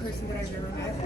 person that I've never met.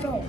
So,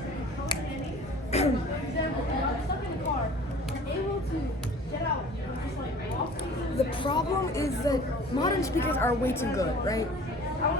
the problem is that modern speakers are way too good, right?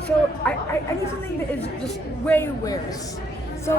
So I need something that is just way worse. So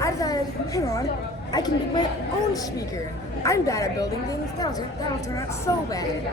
I decided, hang on, I can make my own speaker. I'm bad at building things. That'll turn out so bad.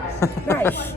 Nice.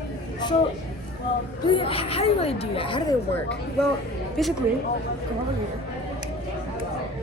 So, how do you really do that? How do they work? Well, basically, come over here.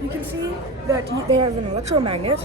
You can see that they have an electromagnet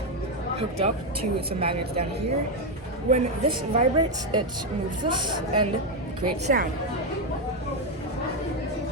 hooked up to some magnets down here. When this vibrates, it moves this and creates sound.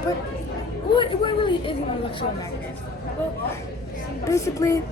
But what really is an electromagnet? Well, basically,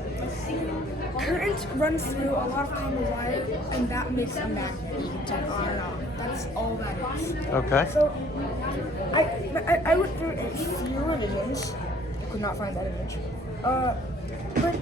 current runs through a lot of copper wire, and that makes a magnet. You can turn on and off. That's all that is. Okay. So, I went through a few revisions. I could not find that image. But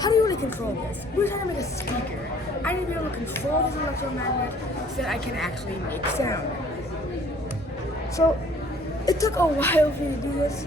how do you really control this? We're trying to make a speaker. I need to be able to control this electromagnet so that I can actually make sound. So, it took a while for me to do this.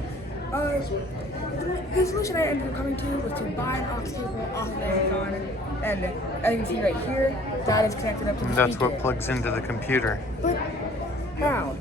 The solution I ended up coming to was to buy an aux cable off of Amazon, and as you can see right here, that is connected up to the That's speaker. what plugs into the computer. But how?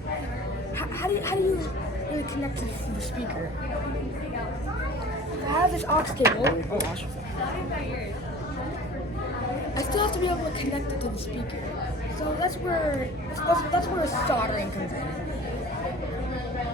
How do you really connect to the speaker? I have this aux cable. Oh gosh. I still have to be able to connect it to the speaker. So that's where soldering comes in.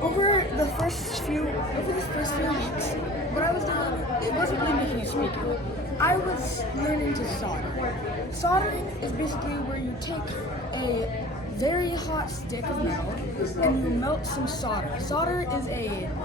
Over the first few weeks, what I was doing, it wasn't really making a speaker. I was learning to solder. Soldering is basically where you take a very hot stick of metal and you melt some solder. Solder is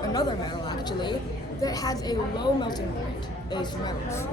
another metal actually that has a low melting point as metals.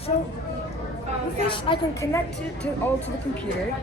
So with this, I can connect it all to the computer,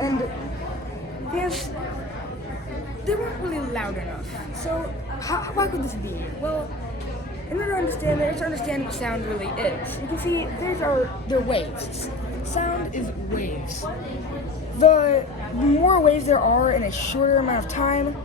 and this. They weren't really loud enough. So how could this be? Well, in order to understand what sound really is, you can see they're waves. Sound is waves. The more waves there are in a shorter amount of time,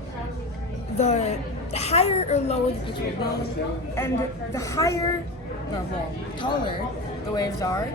the higher or lower the pitch will be, and the taller the waves are,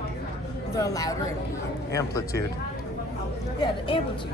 the louder it will be. Amplitude. Yeah, the amplitude.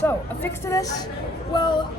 So, a fix to this? Well,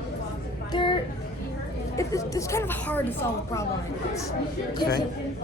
it's kind of hard to solve a problem like this. Okay.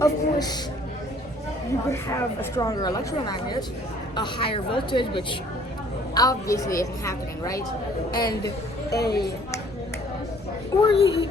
Of course, you could have a stronger electromagnet, a higher voltage, which obviously isn't happening, right? And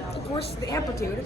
of course, the amplitude.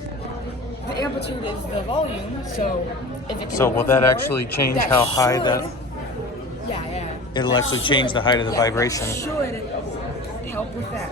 The amplitude is the volume, so if it can So will move that more, actually change that how high should- that? Yeah. It'll That actually change the height of the vibration. Should help with that.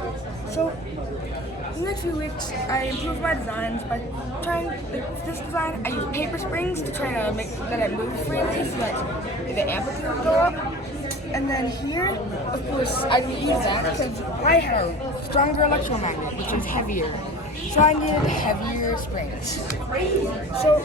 So, in the next few weeks, I improved my designs by trying this design. I used paper springs to try to make that it move freely so that the amplitude would go up. And then here, of course, I didn't use that because I had a stronger electromagnet, which is heavier. So I needed heavier springs. So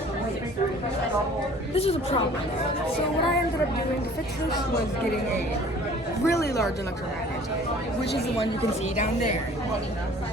this was a problem. So what I ended up doing to fix this was getting a really large electromagnet, which is the one you can see down there.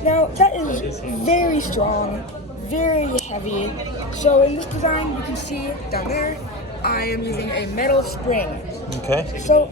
Now that is very strong, very heavy. So in this design, you can see down there, I am using a metal spring. Okay. So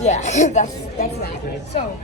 yeah, that's that. So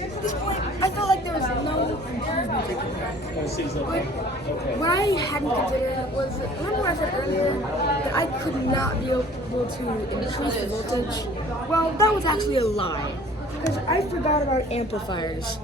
at this point, I felt like there was no improvement I could make. But what I hadn't considered was, remember what I said earlier, that I could not be able to increase the voltage? Well, that was actually a lie, because I forgot about amplifiers.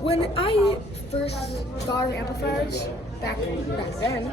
When I first thought of amplifiers, back then,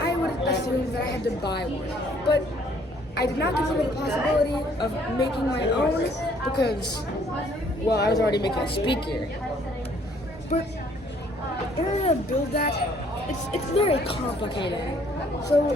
I would assume that I had to buy one. But I did not consider the possibility of making my own because, well, I was already making a speaker. But in order to build that, it's very complicated. So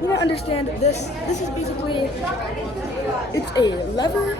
you want to understand this. This is basically, it's a lever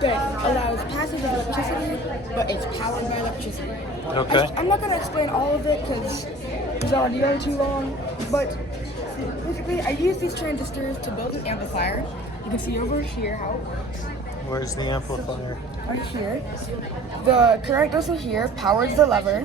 that allows passage of electricity, but it's powered by electricity. Okay. I'm not going to explain all of it because it's already going too long, but basically, I use these transistors to build an amplifier. You can see over here how Where's the amplifier? right here. The current goes through here, powers the lever.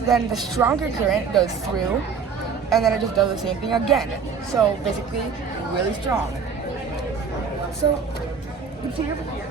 Then the stronger current goes through, and then it just does the same thing again. So basically, really strong. So you can see over here.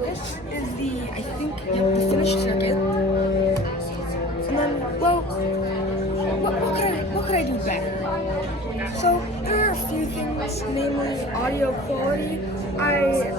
This is the, I think, the finished circuit. And then, well, what could I do better? So there are a few things, namely audio quality.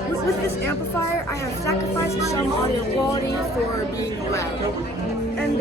With this amplifier, I have sacrificed some audio quality for being loud. And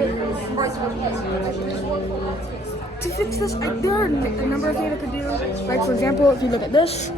to fix this, there are a number of things I could do. Like for example, if you look at this,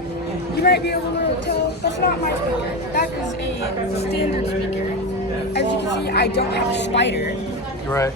you might be able to tell that's not my speaker. That is a standard speaker. As you can see, I don't have a spider. Right.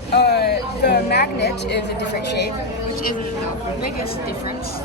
The magnet is a different shape, which is the biggest difference.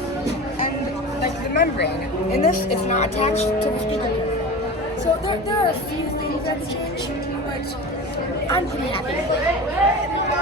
And like the membrane, in this, it's not attached to the speaker. So there are a few things I could change, but I'm pretty happy with it.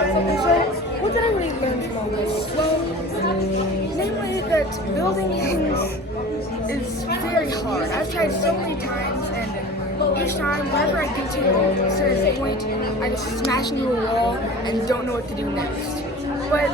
And so, what did I really learn from all this? Well, namely that building things is very hard. I've tried so many times, and each time, whenever I get to a certain point, I just smash into a wall and don't know what to do next. But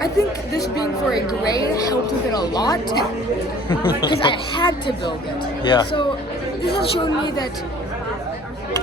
I think this being for a grade helped with it a lot, because I had to build it. Yeah. So this has shown me that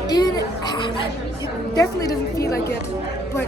it definitely doesn't feel like it, but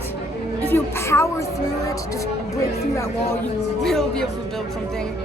if you power through it, just break through that wall, you will be able to build something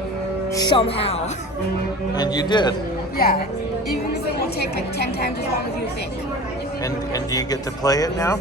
somehow. And you did. Yeah, even if it will take like 10 times as long as you think. And do you get to play it now?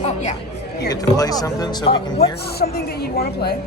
Oh, yeah. You get to play something so we can hear? What's something that you'd want to play?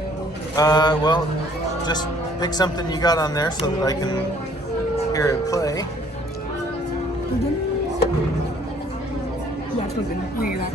Well, just pick something you got on there so that I can hear it play. Yeah, it's moving. Hear that.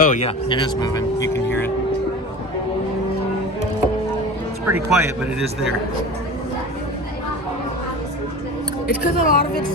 Oh yeah, it is moving. You can hear it. It's pretty quiet, but it is there. It's because a lot of it's...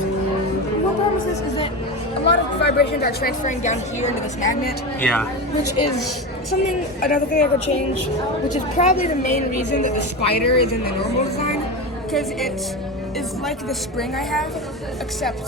What problem is this is that a lot of vibrations are transferring down here into this magnet. Yeah. Which is another thing I could change, which is probably the main reason that the spider is in the normal design, because it's like the spring I have, except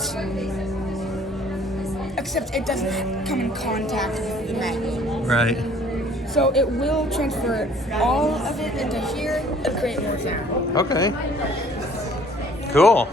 it doesn't come in contact with the magnet. Right. So it will transfer all of it into here and create more sound. Okay. Cool.